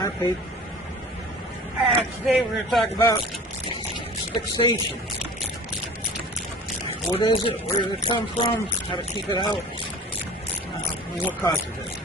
Okay. Today we're going to talk about fixation. What is it? Where does it come from? How to keep it out? And what causes it?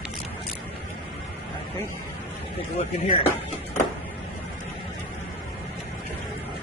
Okay. Let's take a look in here.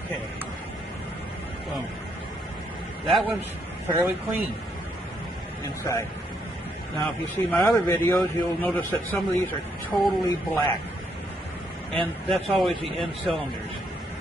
Okay. So that one's fairly clean inside. Now, if you see my other videos, you'll notice that some of these are totally black. And that's always the end cylinders.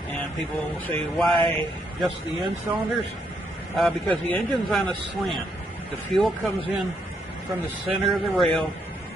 And people will say, why just the end cylinders? Because the engine's on a slant. The fuel comes in from the center of the rail,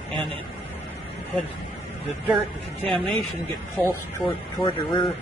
and it has the dirt, the contamination, get pulsed toward the rear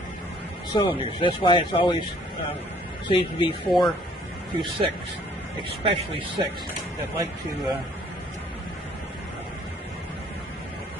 cylinders. That's why it's always seems to be 4 through 6, especially 6, that like to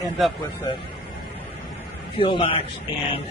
end up with fuel knocks and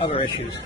other issues.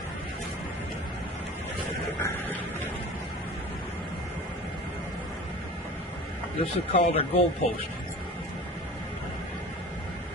This is called our goalpost.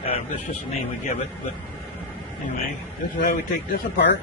That's just the name we give it, but anyway, this is how we take this apart.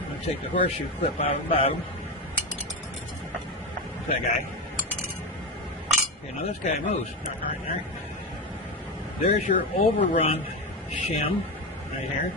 I'm going to take the horseshoe clip out of the bottom. That guy. Okay, now this guy moves. Right. There's your overrun shim right here.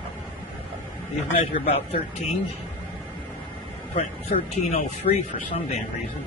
These measure about 1303 for some damn reason.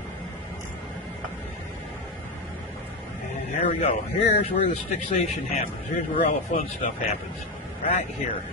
And here we go. Here's where the fixation happens. Here's where all the fun stuff happens. Right here.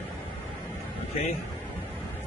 Okay?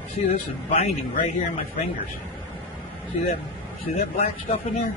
See, this is binding right here in my fingers. See that black stuff in there?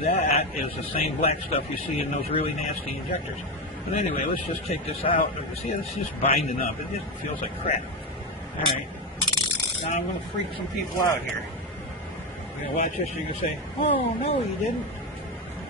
That is the same black stuff you see in those really nasty injectors. But anyway, let's just take this out. See, it's just binding up. It just feels like crap. Alright. Now I'm going to freak some people out here. You're going to watch this, you're going to say, oh, no, you didn't.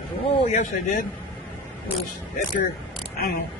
I say, oh, yes, I did. It was after, I don't know,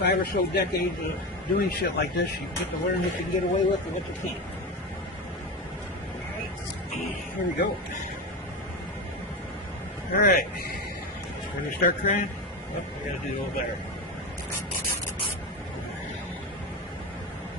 5 or so decades of doing shit like this, you get to learn what you can get away with and what you can't. Here we go. Alright. Ready to start crying? Oh, we gotta do a little better.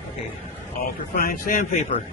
Okay. Ultra-fine sandpaper.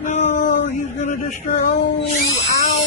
No, he's gonna destroy. Oh, ow!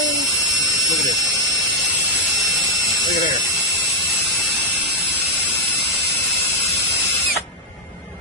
Look at this. Look at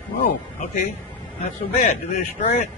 there. Whoa, okay. Not so bad. Did it destroy it?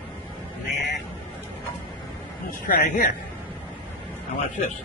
Nah. Let's try it here. Now watch this.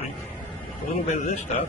Right. A little bit of this stuff.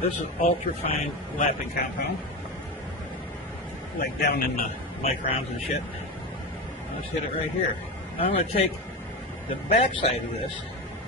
This is ultra-fine lapping compound. Like down in the microns and shit. Let's hit it right here. Now I'm going to take the back side of this.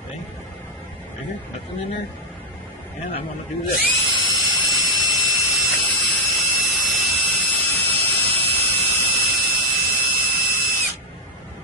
Okay? Right here. Nothing in there. And I'm going to do this.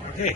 Okay.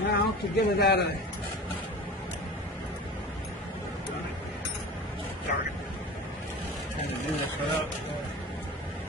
Now, to get it out of... Darn it. I'm going to do this without...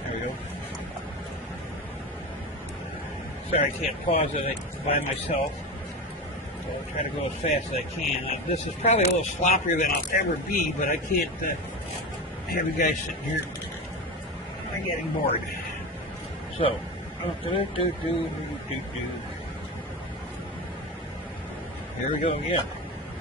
There we go. Sorry, I can't pause it by myself. So I'll try to go as fast as I can. This is probably a little sloppier than I'll ever be, but I can't have you guys sitting here. I'm getting bored. So, here we go again.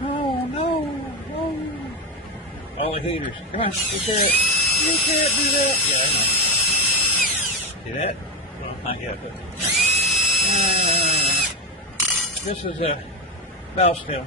Oh no! Oh. All the haters. Come on, you can't do that. Yeah, I know. See that? Well, not yet, but this is a valve stem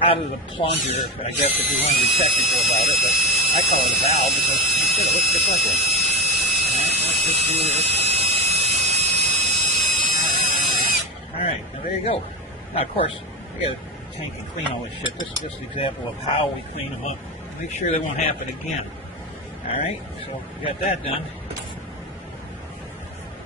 out of the plunger, I guess, if you want to be technical about it, but I call it a valve because it looks just like one. Alright, let's just do this. Alright, now there you go. Now, of course, we got to tank and clean all this shit. This is just an example of how we clean them up. Make sure they won't happen again. Alright, so we got that done.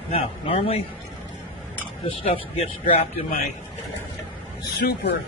Now, normally, this stuff gets dropped in my super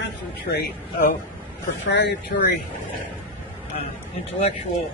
concentrate of proprietary intellectual.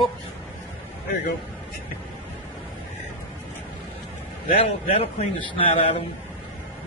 Oops, there you go. That'll clean the snot out of them.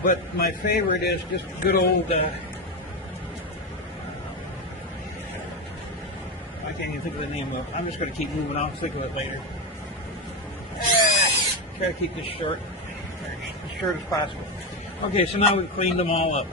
But my favorite is just good old. I can't even think of the name of it. I'm just going to keep moving on. Think of it later. Try to keep this short, as short as possible. Okay, so now we've cleaned them all up.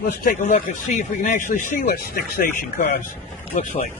Let's take a look and see if we can actually see what Stiction looks like.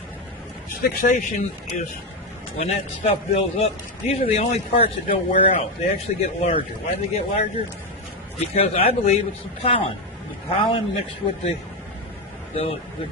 Stiction is when that stuff builds up. These are the only parts that don't wear out. They actually get larger. Why do they get larger? Because I believe it's the pollen. The pollen mixed with the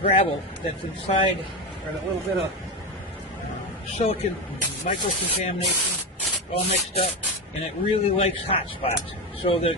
gravel that's inside, or a little bit of silicon microcontamination all mixed up, and it really likes hot spots. So that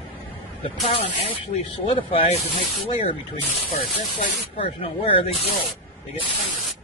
the pollen actually solidifies and makes a layer between these parts. That's why these parts don't wear, they grow. They get tighter.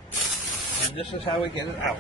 And this is how we get it out.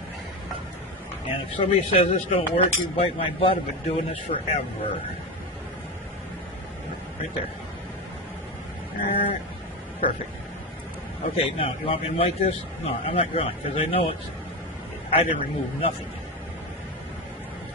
And if somebody says this don't work, you bite my butt. I've been doing this forever. Right there. Perfect. Okay, now, do you want me to wipe this? No, I'm not going, because I know I didn't remove nothing.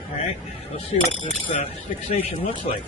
Alright, let's see what this fixation looks like.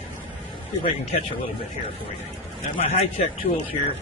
See if I can catch a little bit here for you. I have my high-tech tools here,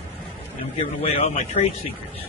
and I'm giving away all my trade secrets.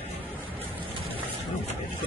Oh, it's the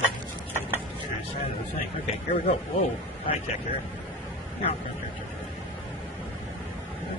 side of the thing. Okay, here we go. Whoa, high-tech here.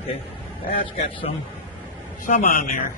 Okay, that's got some on there.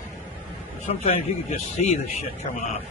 Sometimes you can just see the shit coming off.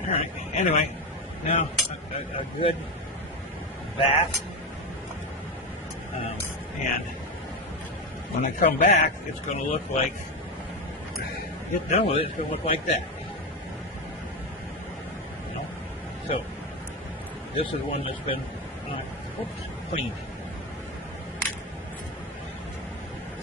Alright, anyway, now a good bath. And when I come back, it's going to look like, get done with it, it's going to look like that. You know? So, this is one that's been cleaned.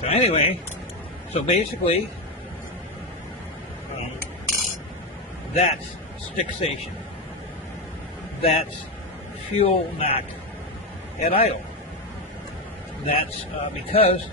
So anyway, so basically, that's Stiction. That's fuel knock at idle. That's because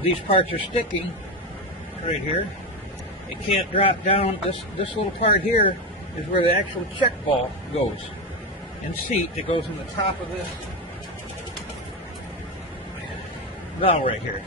these parts are sticking right here. It can't drop down. This little part here is where the actual check ball goes and seat that goes in the top of this valve right here.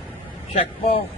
Check ball,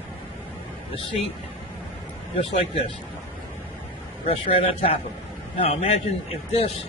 the seat, just like this. Rests right on top of it. Now imagine if this,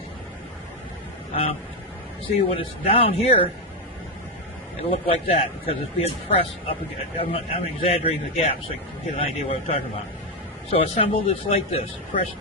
see when it's down here, it'll look like that because it's being pressed up again. I'm exaggerating the gap so you can get an idea what I'm talking about. So assembled, it's like this. Pressed,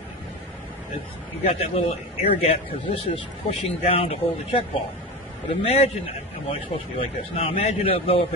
you got that little air gap because this is pushing down to hold the check ball. But imagine, well, it's supposed to be like this. Now imagine though if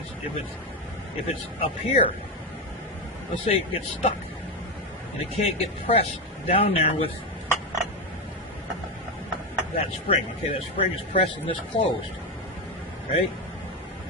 it's up here. Let's say it gets stuck and it can't get pressed down there with that spring. Okay, that spring is pressing this closed, right?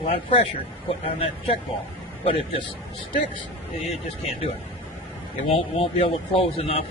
A lot of pressure put on that check ball. But if this sticks, it just can't do it. It won't be able to close enough.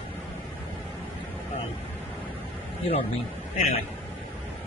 You know what I mean. Anyway,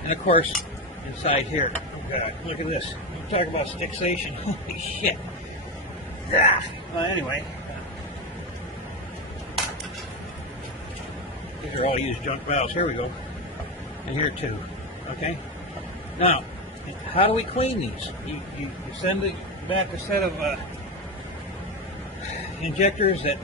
and of course, inside here, oh God, look at this. You talk about Stiction. Holy shit. Ah. Well, anyway, these are all used junk valves. Here we go. And here too. Okay. Now, how do we clean these? You send it back a set of injectors that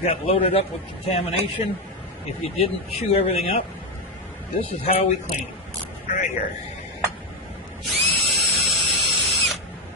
got loaded up with contamination. If you didn't chew everything up, this is how we clean it. Right here.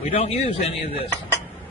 We don't use any of this.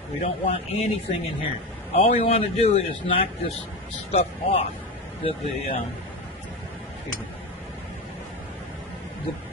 We don't want anything in here. All we want to do is knock this stuff off. The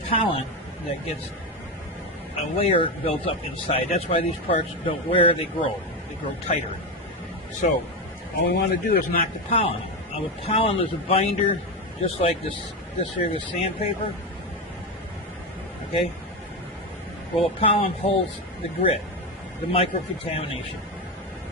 pollen that gets a layer built up inside. That's why these parts don't wear, they grow. They grow tighter. So all we want to do is knock the pollen. Now the pollen is a binder, just like this here, the sandpaper. Okay? Well, the pollen holds the grit, the microcontamination.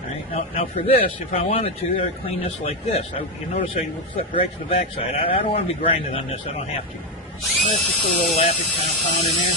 All right? Now for this, if I wanted to, I would clean this like this. You notice I would flip right to the back side. I don't want to be grinding on this. I don't have to. Let's just put a little lapping compound in there.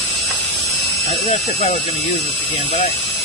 That's if I was going to use this again, but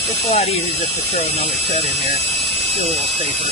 It's a lot easier just to throw another set in there. Feel a little safer.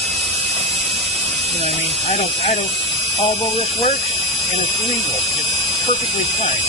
You know what I mean? I don't, although this works and it's legal, it's perfectly fine.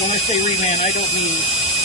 When I say reman, I don't mean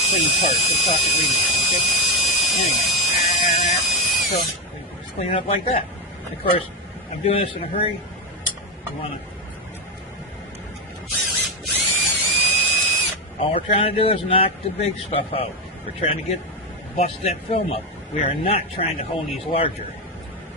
clean parts. I'm talking reman, okay? Anyway, so just clean it up like that. Of course, I'm doing this in a hurry. You want to. All we're trying to do is knock the big stuff out. We're trying to bust that film up. We are not trying to hone these larger.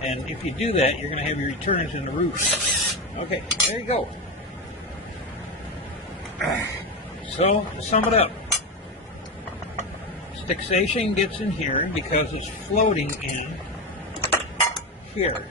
And if you do that, you're going to have your returns in the roof. Okay, there you go. So, to sum it up, Stiction gets in here because it's floating in here.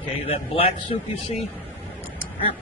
Okay, that black soup you see,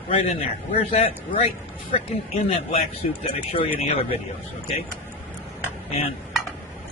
right in there. Where's that? Right frickin' in that black soup that I show you in the other videos, okay? And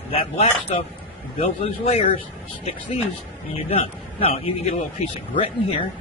that black stuff builds these layers, sticks these, and you're done. Now, you can get a little piece of grit in here,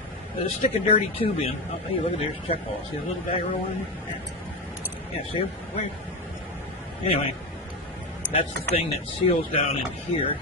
stick a dirty tube in. Oh, hey, look at there's a check ball. See a little guy rolling in there? Yeah, see him? Wait. Anyway, that's the thing that seals down in here.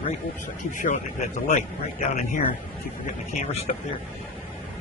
Right, oops, I keep showing it at the light. Right down in here. I keep forgetting the camera stuff there.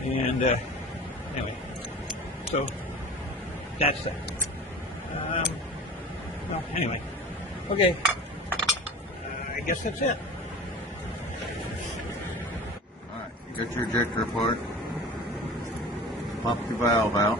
And, anyway. So, that's that. Well, anyway. Okay. I guess that's it. Alright, you got your ejector apart. Pop the valve out.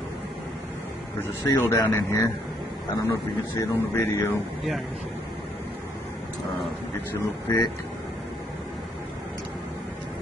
There's a seal down in here. I don't know if you can see it on the video. Yeah, I can see it. Gets a little pick.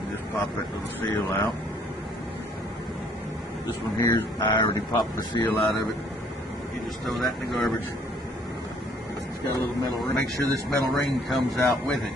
Just pop that little seal out. This one here, I already popped the seal out of it. You just throw that in the garbage. It's got a little metal ring. Make sure this metal ring comes out with it.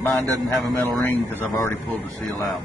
Mine doesn't have a metal ring because I've already pulled the seal out.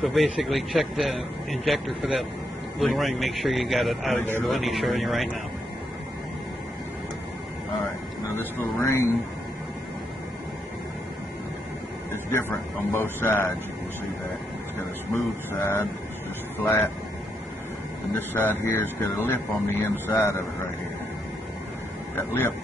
So basically, check the injector for that little ring. Make sure you got it out of there. The one he's showing you right now. Alright, now this little ring is different on both sides. You can see that. It's got a smooth side, it's just flat. And this side here has got a lip on the inside of it right here. That lip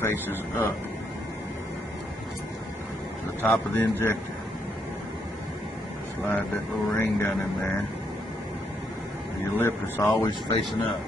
faces up to the top of the injector. Slide that little ring down in there. Your lip is always facing up.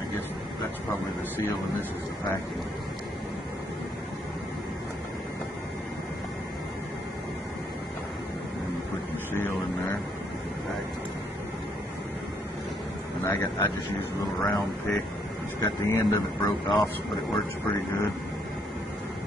I guess that's probably the seal and this is the vacuum. And you put your seal in there. And I just use a little round pick. It's got the end of it broke off, but it works pretty good.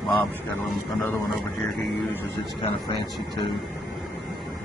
Bob's got another one over here he uses. It's kind of fancy too.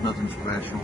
Nothing special.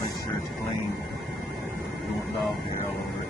Make sure it's clean. You don't want dog hair all over it.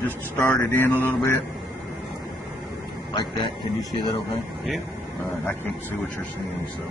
Just start it in a little bit. Like that. Can you see that okay? Yeah. Alright, I can't see what you're seeing, so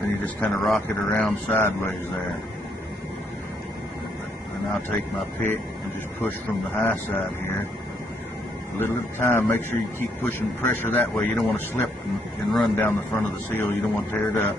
then you just kind of rock it around sideways there. And I'll take my pick and just push from the high side here. A little at a time, make sure you keep pushing pressure that way. You don't want to slip and run down the front of the seal. You don't want to tear it up.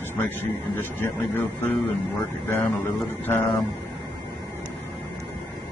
Just make sure you can just gently go through and work it down a little at a time.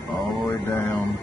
All the way down.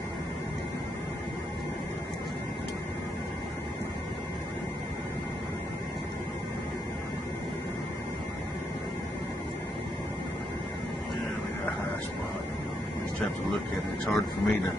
Just have to look at it. It's hard for me to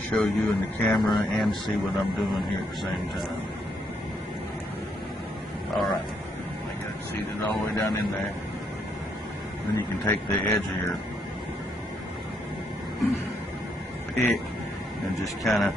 show you in the camera and see what I'm doing here at the same time. Alright, I got it seated all the way down in there. Then you can take the edge of your pick and just kind of,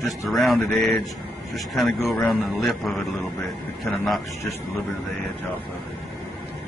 just the rounded edge, just kind of go around the lip of it a little bit. It kind of knocks just a little bit of the edge off of it.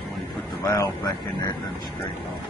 So when you put the valve back in there, it doesn't scrape off.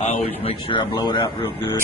I always make sure I blow it out real good.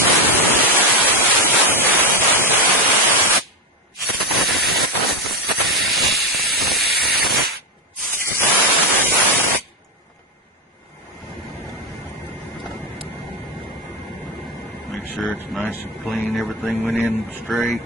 Make sure it's nice and clean. Everything went in straight.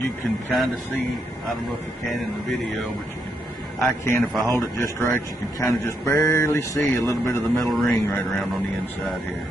You can kind of see, I don't know if you can in the video, but I can if I hold it just right. You can kind of just barely see a little bit of the metal ring right around on the inside here.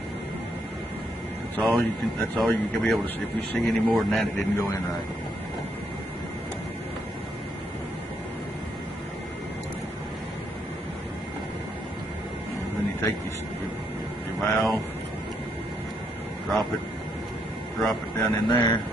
That's all you can be able to see. If you see any more than that, it didn't go in right. And then you take your valve, drop it down in there.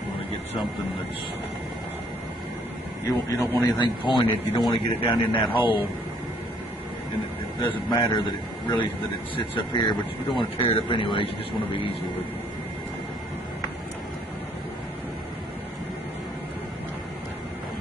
You want to get something that's, you don't want anything pointed. You don't want to get it down in that hole. And it doesn't matter that it sits up here, but you don't want to tear it up anyways. You just want to be easy with it.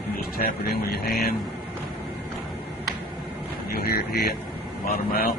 You can just tap it in with your hand. You'll hear it hit, bottom out.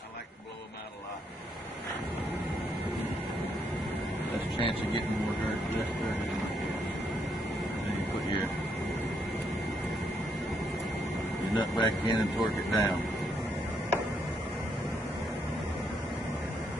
I like to blow them out a lot. Less chance of getting more dirt, less dirt in. Then you put your nut back in and torque it down.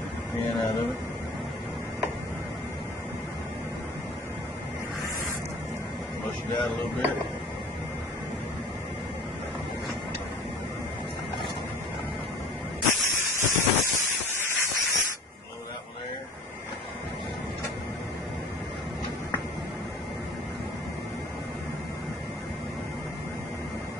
Get the can out of it. Push it out a little bit. Blow that one there.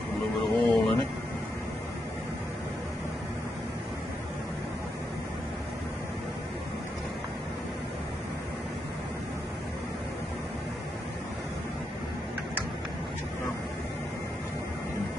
Put a little bit of oil in it.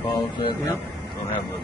Pause that. Yep. Don't have the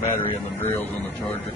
battery and the drills on the charger.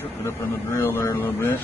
Chuck it up in the drill there a little bit.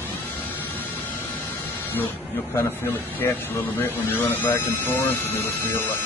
You'll kind of feel it catch a little bit when you run it back and forth, and you'll feel it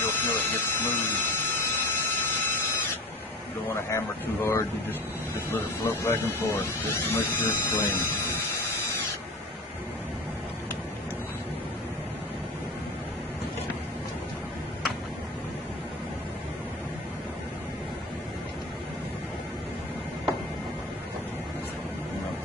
get smooth. You don't want to hammer too hard. You just let it float back and forth, just to make sure it's clean.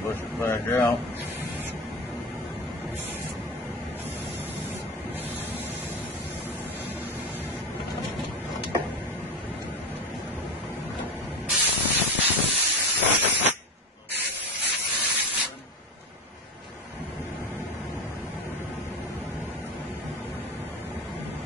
Push it back out.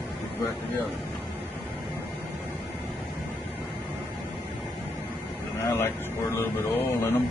Get it back together. And I like to squirt a little bit of oil in them.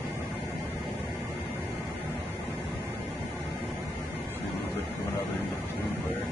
Coming out of the tube there.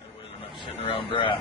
That way they're not sitting around dry.